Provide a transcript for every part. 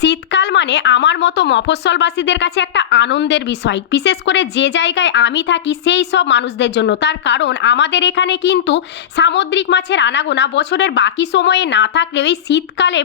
শীতকাল মানে আমার মতো মফস্বলবাসীদের কাছে একটা আনন্দের বিষয়, বিশেষ করে যে জায়গায় আমি থাকি সেই সব মানুষদের জন্য। তার কারণ আমাদের এখানে কিন্তু সামুদ্রিক মাছের আনাগোনা বছরের বাকি সময়ে না থাকলেও এই শীতকালে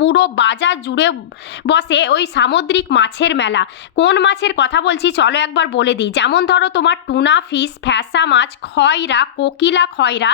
পুরো বাজার জুড়ে বসে ওই সামুদ্রিক মাছের মেলা। কোন মাছের কথা বলছি চলো একবার বলে দিই। যেমন ধরো তোমার টুনা ফিশ, ফ্যাসা মাছ, খয়রা, কোকিলা খয়রা,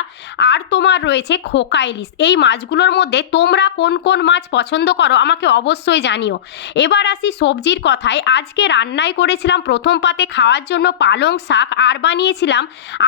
আর তোমার রয়েছে খোকা ইলিশ। এই মাছগুলোর মধ্যে তোমরা কোন কোন মাছ পছন্দ করো আমাকে অবশ্যই জানিও। এবার আসি সবজির কথায়। আজকে রান্নায় করেছিলাম প্রথম পাতে খাওয়ার জন্য পালং শাক, আর বানিয়েছিলাম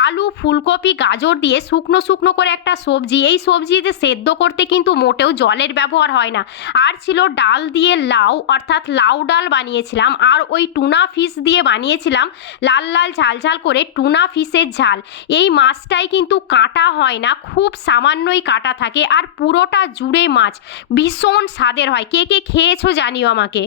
আলু, ফুলকপি, গাজর দিয়ে শুকনো শুকনো করে একটা সবজি। এই সবজিতে সেদ্ধ করতে কিন্তু মোটেও জলের ব্যবহার হয় না। আর ছিল ডাল দিয়ে লাউ, অর্থাৎ লাউ ডাল বানিয়েছিলাম। আর ওই টুনা ফিশ দিয়ে বানিয়েছিলাম লাল লাল ঝাল ঝাল করে টুনা ফিশের ঝাল। এই মাছটাই কিন্তু কাঁটা হয় না, খুব সামান্যই কাঁটা থাকে, আর পুরোটা জুড়ে মাছ। ভীষণ স্বাদের হয়। কে কে খেয়েছো জানিও আমাকে।